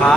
Ha?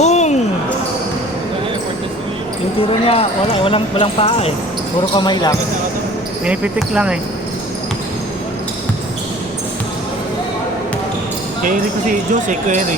Boom! Yung tiro niya, walang paa eh. Puro kamay lang. Pinipitik lang eh. Carry ko si Jose, carry.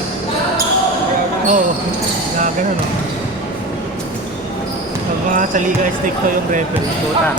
Oo, na ganun o. Pag mga saliga stick ko yung rebel, puta.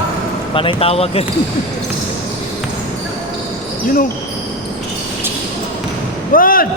Panay tawag eh. You know. Good!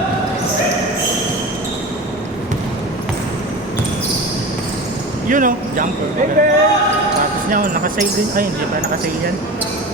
You know, jumper. Tapos niya, nakasail din. Ay, hindi pa nakasail yan.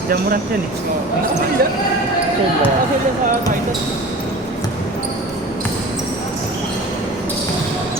Jamurant yan eh. Nakasail yan? Nakasail yan sa Titan.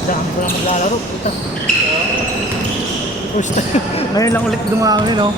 Dami ko lang maglalaro. Puta. Pusta. Ngayon lang ulit dumami, no?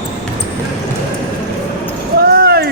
Ay!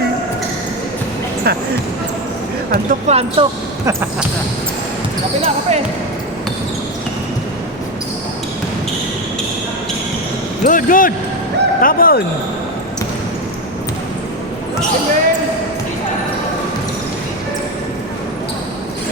Antok pa, antok. Kape na, kape! Good, good! Tapon!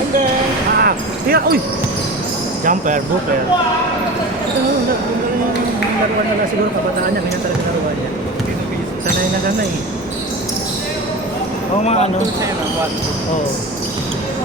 And then, Ah! Tira! Uy! Jumper, booper. Ito yung laruan nila siguro kabataan niya. Ganyan talaga laruan niya. Sanay na sanay. Oo, mga ano. 1, 2, 7, 1, 2. Oo.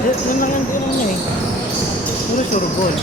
Yan lang yan niya eh. Puro sure ball.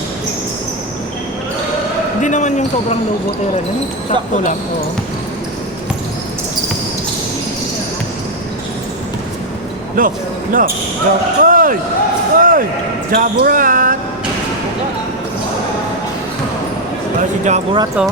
Hindi naman yung sobrang low botera niya. Sakto lang. Oo. Look! Look! Go! Oy! Oy! Jaburat! Ay, si Jaburat oh.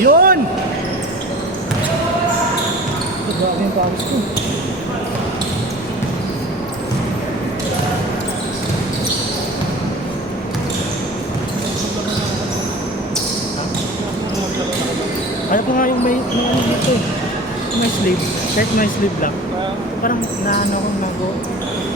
Yun! Ito, grabe yung pawis ko. Ayaw ko nga yung may ano dito. May sleeve. Kahit may sleeve lang. Parang naano ko, nago.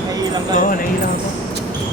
Naiilang Oo, nailang ako.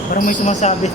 Parang may sumasabi.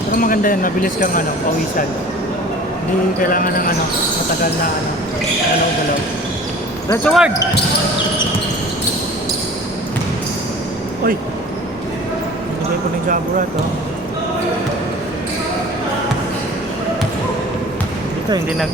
Pero maganda yan, mabilis kang ano, pawisan. Hindi kailangan ng ano, matagal na ano, galaw-galaw. That's the word! Uy! Bigay ko ng Jaburat, oh. Dito, hindi nag...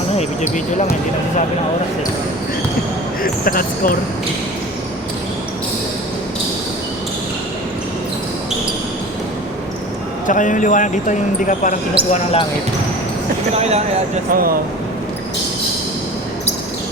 Ano eh, video-video lang, hindi nagsasabi ng oras eh. Saka score. Tsaka yung liwanag dito, yung hindi ka parang kinukuha ng langit. Hindi ko na kailangan i-adjust. Oo.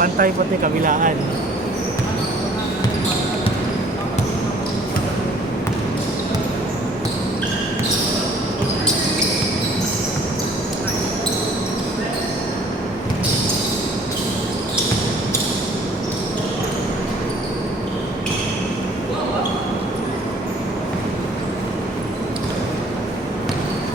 Pantay pati kabilaan.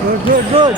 Good, good, good.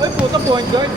Ay, puta, point guard.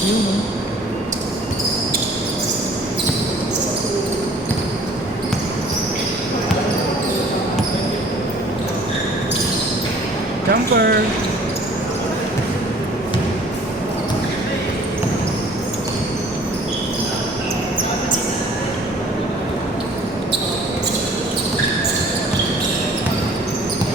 Yun, oh.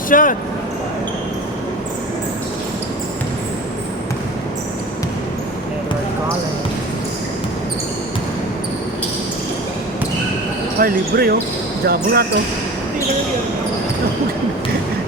Last shot! Edward Collins. Ay, libre oh. Jabulat oh.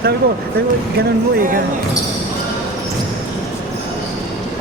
sabi ko, ganun mo eh. Ganun.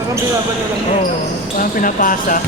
Parang binabalik lang Oo, oh, parang pinapasa.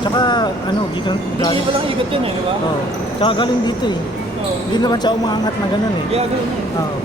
Tsaka, ano, Hindi galing. pa lang ikot yun eh, di ba? Oo. Tsaka galing dito eh. Oo. Hindi naman siya umaangat na ganun eh. Kaya ganun yun. Oo.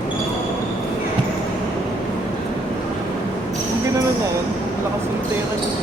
Kung ginanon na yun, lakas ng tera yun.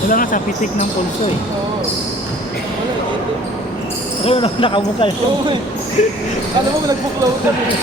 Wala nga sa pitik ng pulso eh. Oo. Wala, dito. Ano na nakamukha siya. Oo eh. Alam mo, nagpo-flow ka eh.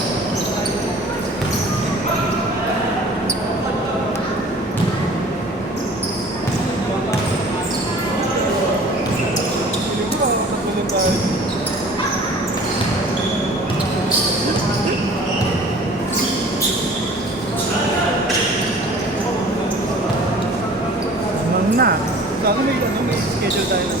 Mang na. Sabi may schedule tayo ng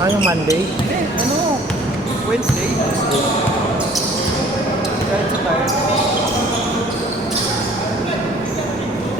12. Yung Monday. Ano? Wednesday? Kahit sa tayo.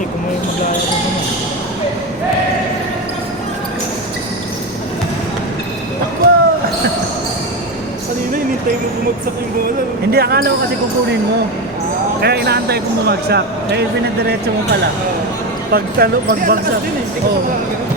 Eh, kung may mag-aayat na naman. Kanina, hinintay mo bumagsak yung bola. Hindi, akala ko kasi kukunin mo. Kaya inaantay kong bumagsak. Eh, pinadiretso mo pala. Pagbagsak. Oo.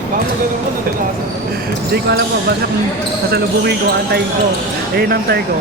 Baka magagawin mo, nadalasan. Hindi ko alam pagbagsak. Nasalubungin ko, antayin ko. Eh, inantay ko.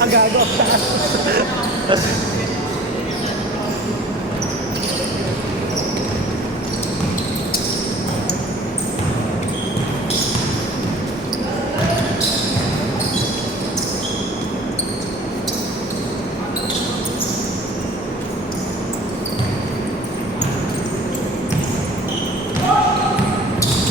Ang gago.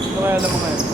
Ito kaya alam mo ngayon.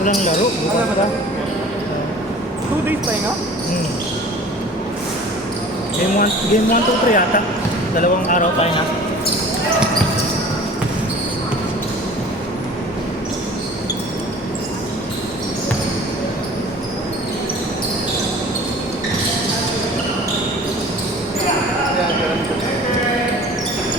Walang laro. Alam mo ba? 2 days pa nga? Hmm. Game 1 to 3 yata. Dalawang araw pa nga.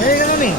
Eh, ganun eh.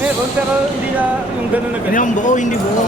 Meron, pero hindi na yung gano'n na Hindi ang buo, hindi buo.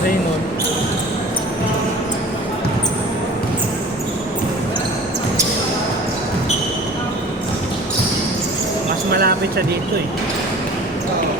Raymond. Mas malapit siya dito eh.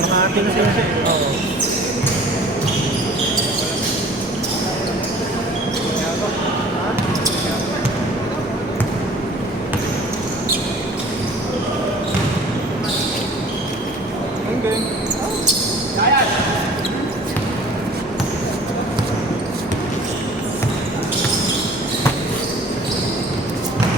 Nakating siya. Oo. Ang game.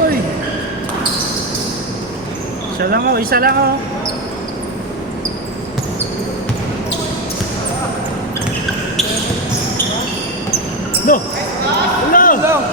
Uy! Isa lang oh. No! No! Lang!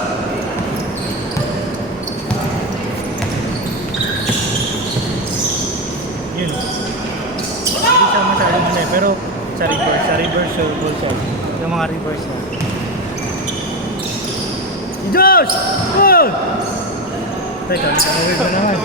Yun. Hindi siya masyadong muna eh, pero sa reverse show goal siya. Yung mga reverse na. Si Josh! Good! Teka, nakawin ko naman.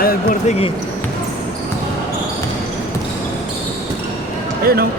Ayaw boarding eh. Ayun oh.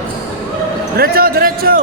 Diretso! Diretso!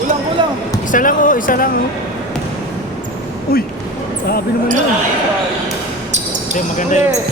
Kulang! Isa lang oh. Uy! Sabi naman yun. Hindi, maganda yun.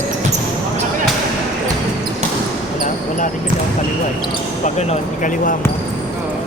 Wala rin kasi ang kaliwa eh. Pag ano, ikaliwa mo,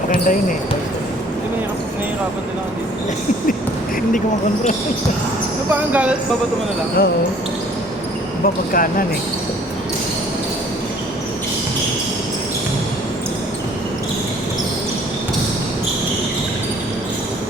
maganda yun eh. Hindi nahihirapan din ako dito. Hindi ko makontrol. So parang galit, babato mo na lang. Oo. Iba pagkanan eh.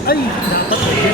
Ay, dapat pwede.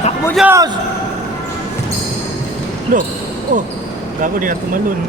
Takbo Diyos! Lo, oh, gago din at tumalun.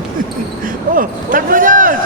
Oh, takbo Diyos!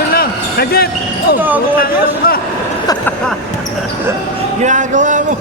Yun lang, Kajet! Oh, Ginagawa niya. Diyos ka! Ginagawa mo.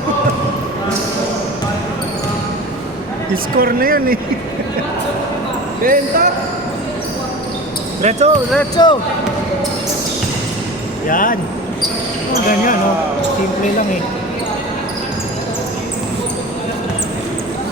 Score na yun eh. Benta! Retso, retso! Yan. Oh, ganyan, oh. Simple lang eh.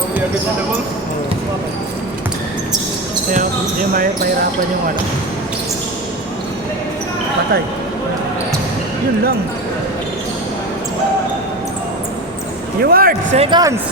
Hindi agad na naman. Oh. Kaya hindi mahirapan yung ano. Patay. Yun lang. Reward! Seconds!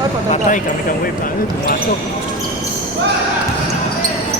Ay, patay. Patay kami kang wave. Ano, pumasok.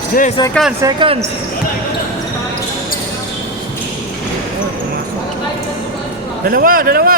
Okay, seconds, seconds! Oh, pumasok. Dalawa, dalawa!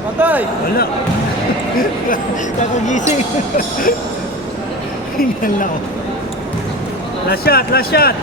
Patay! Wala. Kakagising. Yan lang. Last shot, last shot.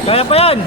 Kaya pa yan.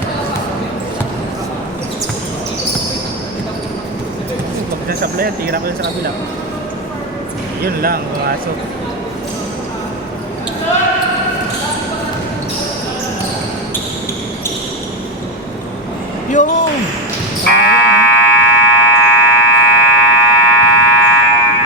Pag nasablay yan, tira ko yan sa kabila. Yun lang, pumasok.